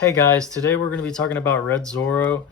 Hey guys, today we're going to be talking about Red Zoro.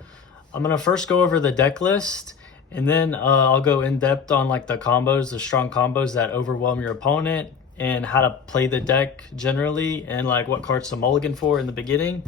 I'm going to first go over the deck list, and then I'll go in depth on like the combos, the strong combos that overwhelm your opponent, and how to play the deck generally, and like what cards to mulligan for in the beginning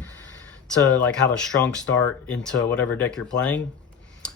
to like have a strong start into whatever deck you're playing.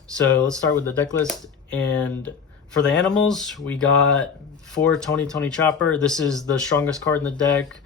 So let's start with the deck list. And for the animals, we got 4 Tony Chopper. This is the strongest card in the deck.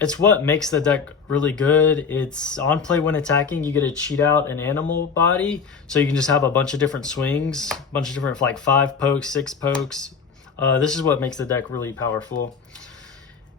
It's what makes the deck really good. It's on play when attacking, you get to cheat out an animal body, so you can just have a bunch of different swings, a bunch of different like 5 pokes, 6 pokes. This is what makes the deck really powerful.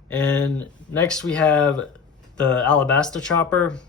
And next we have the Alabasta Chopper.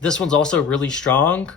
This one's also really strong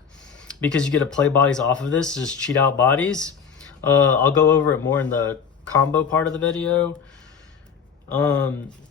because you get to play bodies off of this, just cheat out bodies. I'll go over it more in the combo part of the video.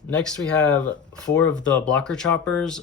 Next we have 4 of the blocker choppers.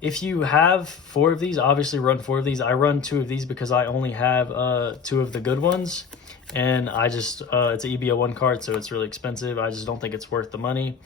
If you have 4 of these, obviously run 4 of these. I run 2 of these because I only have 2 of the good ones, and I just it's an EBO 1 card, so it's really expensive. I just don't think it's worth the money,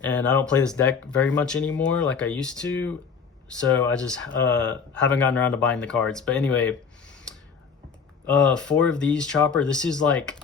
and I don't play this deck very much anymore like I used to, so I just haven't gotten around to buying the cards. But anyway, 4 of these chopper. This is like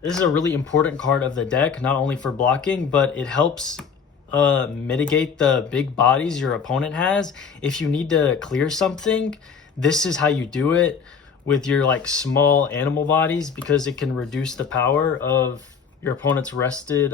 this is a really important card of the deck, not only for blocking, but it helps mitigate the big bodies your opponent has. If you need to clear something, this is how you do it with your like small animal bodies, because it can reduce the power of your opponent's rested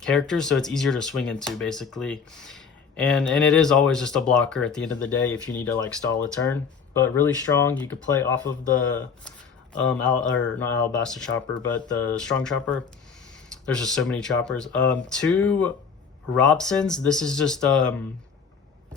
characters, so it's easier to swing into basically. And it is always just a blocker at the end of the day if you need to like stall a turn, but really strong. You could play off of the not Alabasta Chopper, but the strong chopper. There's just so many choppers. 2 Robsons. This is just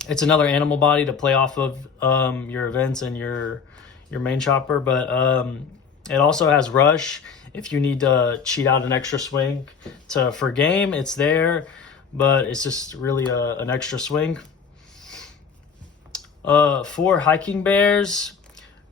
it's another animal body to play off of your events and your main chopper, but it also has rush if you need to cheat out an extra swing for game. It's there, but it's just really an extra swing. 4 hiking bears.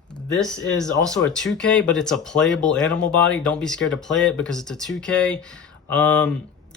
This is also a 2K, but it's a playable animal body. Don't be scared to play it because it's a 2K.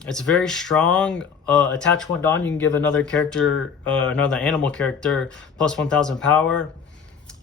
It's very strong. Attach 1 Dawn, you can give another character, another animal character, plus 1000 power.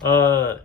Don't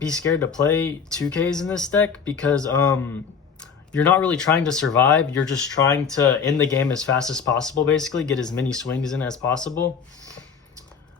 be scared to play 2Ks in this deck because you're not really trying to survive. You're just trying to end the game as fast as possible, basically. Get as many swings in as possible.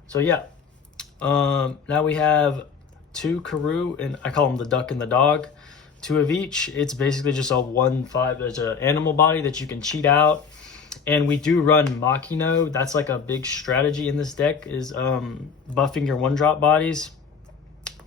So yeah. Now we have 2 Karoo, and I call them the duck and the dog. 2 of each. It's basically just a 1/5. There's an animal body that you can cheat out, and we do run Makino. That's like a big strategy in this deck, is buffing your 1-drop bodies.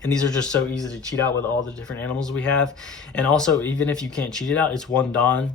And these are just so easy to cheat out with all the different animals we have. And also, even if you can't cheat it out, it's 1 Dawn.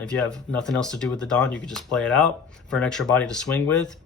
If you have nothing else to do with the Dawn, you could just play it out for an extra body to swing with.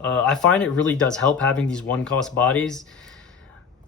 I find it really does help having these 1-cost bodies.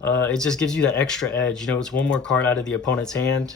It just gives you that extra edge. You know, it's 1 more card out of the opponent's hand.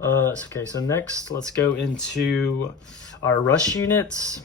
Okay, so next, let's go into our rush units.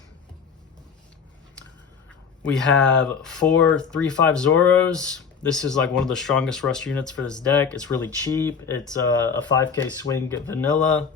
We have 4 3/5 Zoros. This is like one of the strongest rush units for this deck. It's really cheap. It's a 5K swing vanilla.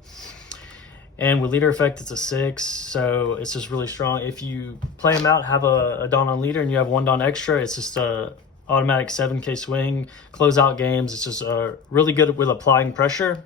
And with leader effect, it's a 6, so it's just really strong. If you play them out, have a Dawn on leader, and you have 1 Dawn extra, it's just a automatic 7K swing, close out games. It's just really good with applying pressure.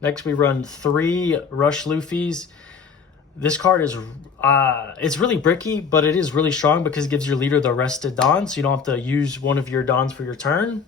Next, we run 3 Rush Luffys. This card is it's really bricky, but it is really strong because it gives your leader the rested Dawn, so you don't have to use one of your Dawns for your turn.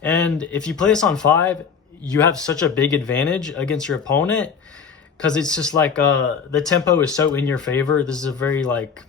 And if you play this on 5, you have such a big advantage against your opponent, because it's just like the tempo is so in your favor. This is a very like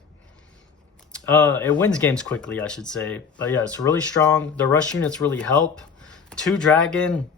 it wins games quickly, I should say. But yeah, it's really strong. The rush units really help. 2 Dragon.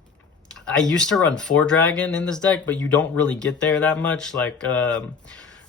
I used to run 4 Dragon in this deck, but you don't really get there that much. Like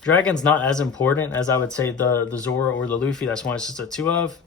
Dragon's not as important as I would say the Zoro or the Luffy. That's why it's just a 2 of.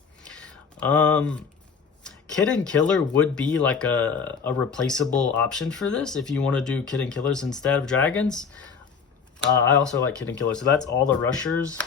Kid and Killer would be like a replaceable option for this if you want to do Kid and Killers instead of Dragons. I also like Kid and Killer. So that's all the rushers.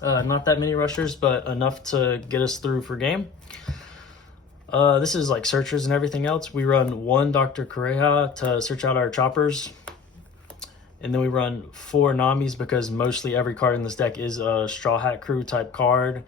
Not that many rushers, but enough to get us through for game. This is like searchers and everything else. We run 1 Dr. Correja to search out our choppers. And then we run 4 Namis because mostly every card in this deck is a Straw Hat Crew type card.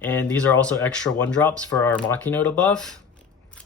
And these are also extra 1-drops for our Machino to buff.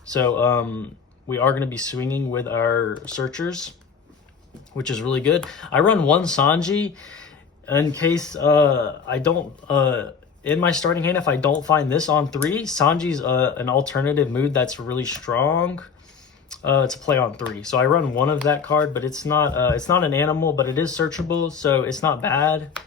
So we are going to be swinging with our Searchers, which is really good. I run 1 Sanji in case I don't... in my starting hand, if I don't find this on 3, Sanji's an alternative mood that's really strong to play on 3. So I run 1 of that card, but it's not an animal, but it is searchable, so it's not bad.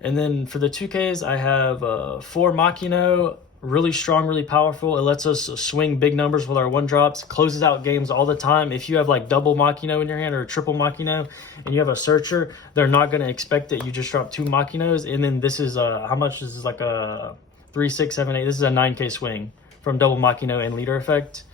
And then for the 2Ks, I have 4 Machino, really strong, really powerful. It lets us swing big numbers with our 1-drops, closes out games all the time. If you have like double Machino in your hand or a triple Machino and you have a Searcher, they're not going to expect that you just drop 2 Machinos. And then this is how much? This is like a 3, 6, 7, 8. This is a 9K swing from double Machino and leader effect,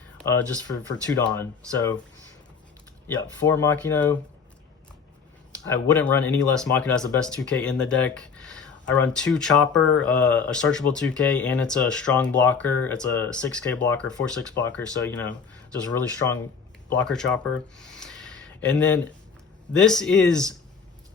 just for 2 Dawn. So yeah, 4 Machino. I wouldn't run any less Machino. That's the best 2K in the deck. I run 2 Chopper, a searchable 2K, and it's a strong blocker. It's a 6K blocker, 4/6 blocker. So, you know, just a really strong blocker Chopper. And then this is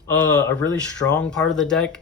a really strong part of the deck.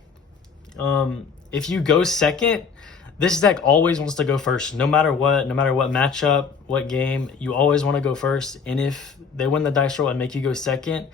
If you go second, this deck always wants to go first, no matter what matchup, what game, you always want to go first. And if they win the dice roll and make you go second,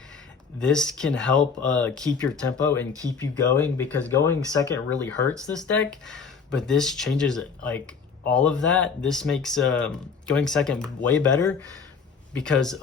this can help keep your tempo and keep you going, because going second really hurts this deck, but this changes it, like all of that. This makes going second way better, because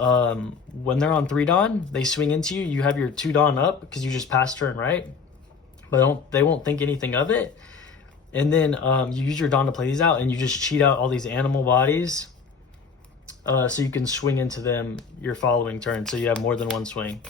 when they're on 3 Dawn, they swing into you, you have your 2 Dawn up because you just passed turn, right? But they won't think anything of it. And then you use your Dawn to play these out, and you just cheat out all these animal bodies, so you can swing into them your following turn, so you have more than 1 swing.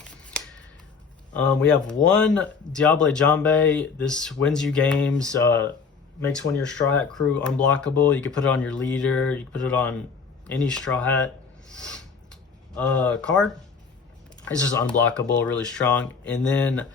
We have 1 Diable Jambe. This wins you games, makes one of your Straw Hat Crew unblockable. You can put it on your leader. You can put it on any Straw Hat card. It's just unblockable, really strong. And then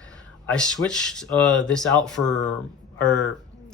I switched this out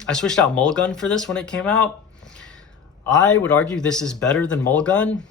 I switched out Mulligan for this when it came out. I would argue this is better than Mulligan,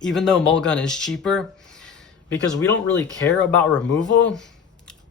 even though Mulligan is cheaper, because we don't really care about removal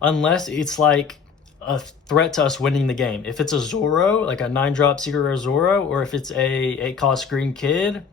unless it's like a threat to us winning the game. If it's a Zoro, like a 9-drop Secret Rare Zoro, or if it's a 8-cost Green Kid,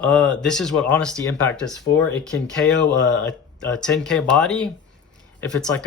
this is what Honesty Impact is for. It can KO a 10K body. If it's like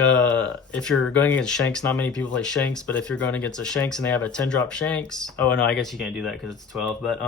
if you're going against Shanks, not many people play Shanks, but if you're going against a Shanks and they have a 10-drop Shanks, oh no, I guess you can't do that because it's 12, but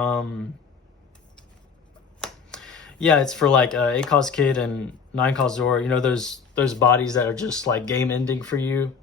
yeah, it's for like 8-cost Kid and 9-cost Zoro. You know, those bodies that are just like game ending for you.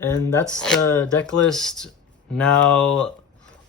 And that's the deck list. Now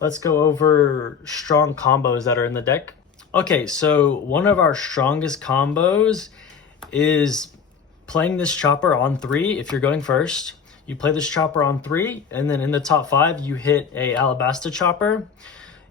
let's go over strong combos that are in the deck. Okay, so one of our strongest combos is playing this Chopper on 3. If you're going first, you play this Chopper on 3, and then in the top 5 you hit a Alabasta Chopper.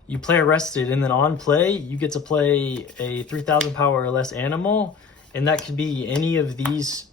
You play Arrested, and then on play, you get to play a 3,000 power or less animal, and that could be any of these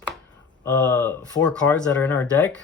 4 cards that are in our deck.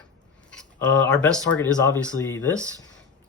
Our best target is obviously this,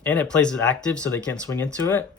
and it plays it active, so they can't swing into it.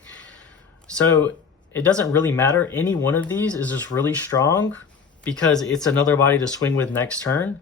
So it doesn't really matter. Any one of these is just really strong, because it's another body to swing with next turn.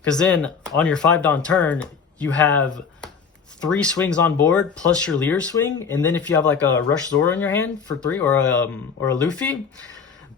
Because then on your 5 Dawn turn, you have 3 swings on board plus your leader swing, and then if you have like a Rush Zoro in your hand for 3, or a Luffy,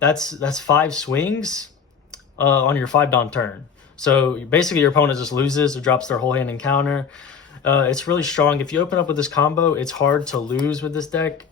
that's 5 swings on your 5 Dawn turn. So basically your opponent just loses or drops their whole hand in counter. It's really strong. If you open up with this combo, it's hard to lose with this deck,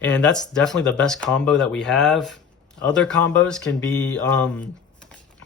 and that's definitely the best combo that we have. Other combos can be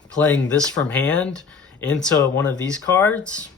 playing this from hand into one of these cards.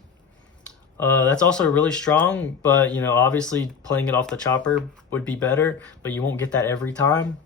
That's also really strong, but you know, obviously playing it off the Chopper would be better, but you won't get that every time.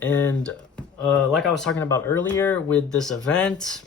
And like I was talking about earlier with this event,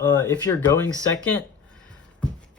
if you're going second,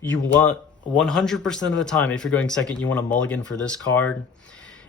you want 100% of the time, if you're going second, you want a mulligan for this card.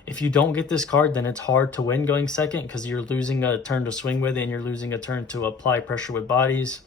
If you don't get this card, then it's hard to win going second, because you're losing a turn to swing with, and you're losing a turn to apply pressure with bodies.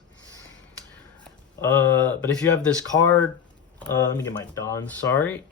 But if you have this card, let me get my Dawn, sorry.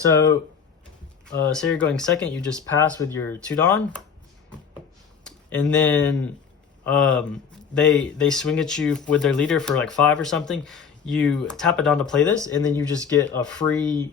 So say you're going second, you just pass with your 2 Don, and then they swing at you with their leader for like 5 or something. You tap it Don to play this, and then you just get a free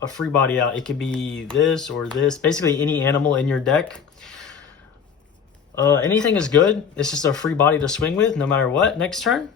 body out. It could be this or this, basically any animal in your deck. Anything is good. It's just a free body to swing with no matter what next turn.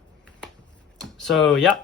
So yeah.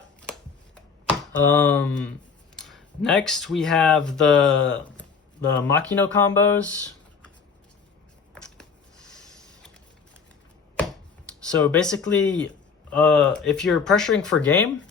Next we have the Makino combos. So basically, if you're pressuring for game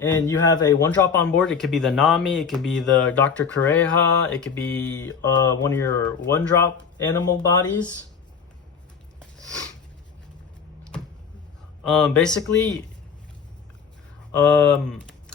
and you have a 1-drop on board, it could be the Nami, it could be the Dr. Kureha, it could be one of your 1-drop animal bodies. Basically,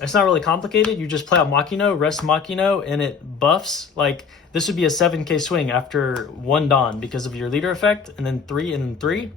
it's not really complicated. You just play out Makino, rest Makino, and it buffs. Like, this would be a 7k swing after 1 Don because of your leader effect, and then 3 and then 3.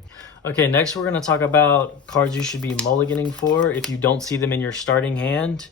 Okay, next we're going to talk about cards you should be mulliganing for if you don't see them in your starting hand.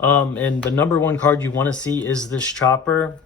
And the number 1 card you want to see is this Chopper.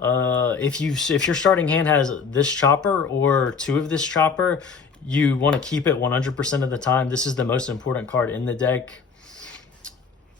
If your starting hand has this Chopper or 2 of this Chopper, you want to keep it 100% of the time. This is the most important card in the deck.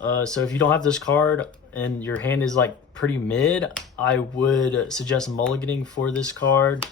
So if you don't have this card and your hand is like pretty mid, I would suggest mulliganing for this card.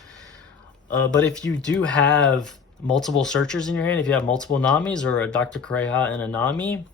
But if you do have multiple searchers in your hand, if you have multiple Namis or a Dr. Kureha and a Nami,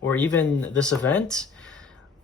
or even this event,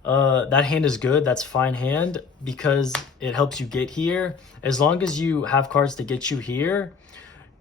that hand is good. That's fine hand because it helps you get here. As long as you have cards to get you here,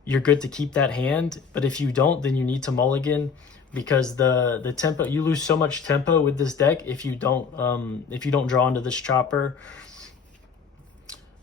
you're good to keep that hand. But if you don't, then you need to mulligan because the tempo, you lose so much tempo with this deck if you don't draw into this Chopper.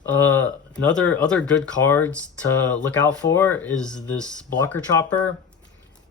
Other good cards to look out for is this Blocker Chopper,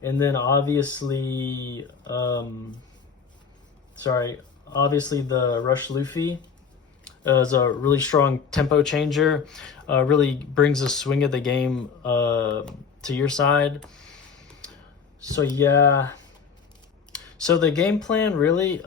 and then obviously the Rush Luffy is a really strong tempo changer. Really brings the swing of the game to your side. So yeah. So the game plan really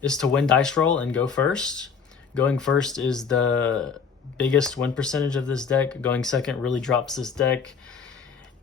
is to win dice roll and go first. Going first is the biggest win percentage of this deck. Going second really drops this deck.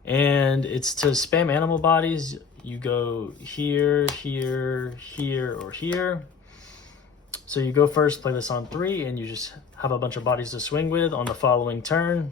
And it's to spam animal bodies. You go here, here, here, or here. So you go first, play this on 3, and you just have a bunch of bodies to swing with on the following turn.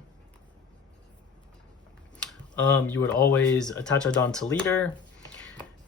You would always attach a Don to leader,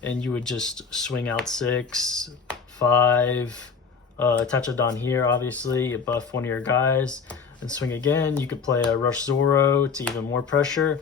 and you would just swing out 6, 5, attach a Don here, obviously, buff one of your guys, and swing again. You could play a Rush Zoro to even more pressure.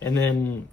And then,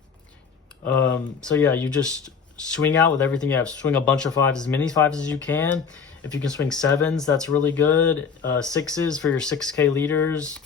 so yeah, you just swing out with everything you have. Swing a bunch of 5s, as many 5s as you can. If you can swing 7s, that's really good. 6s for your 6k leaders.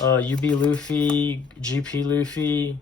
UB Luffy, GP Luffy.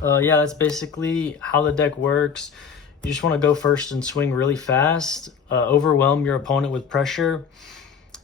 Yeah, that's basically how the deck works. You just want to go first and swing really fast. Overwhelm your opponent with pressure.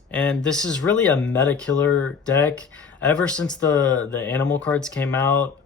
And this is really a meta killer deck. Ever since the animal cards came out,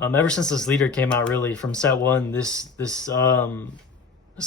ever since this leader came out, really, from set 1, this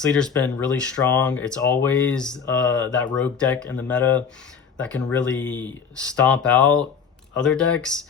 leader's been really strong. It's always that rogue deck in the meta that can really stomp out other decks.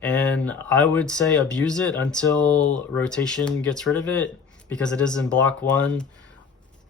And I would say abuse it until rotation gets rid of it, because it is in block 1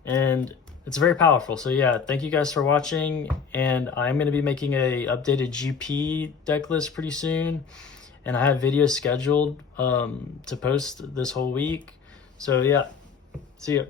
and it's very powerful. So yeah, thank you guys for watching, and I'm going to be making a updated GP deck list pretty soon, and I have videos scheduled to post this whole week. So yeah, see ya.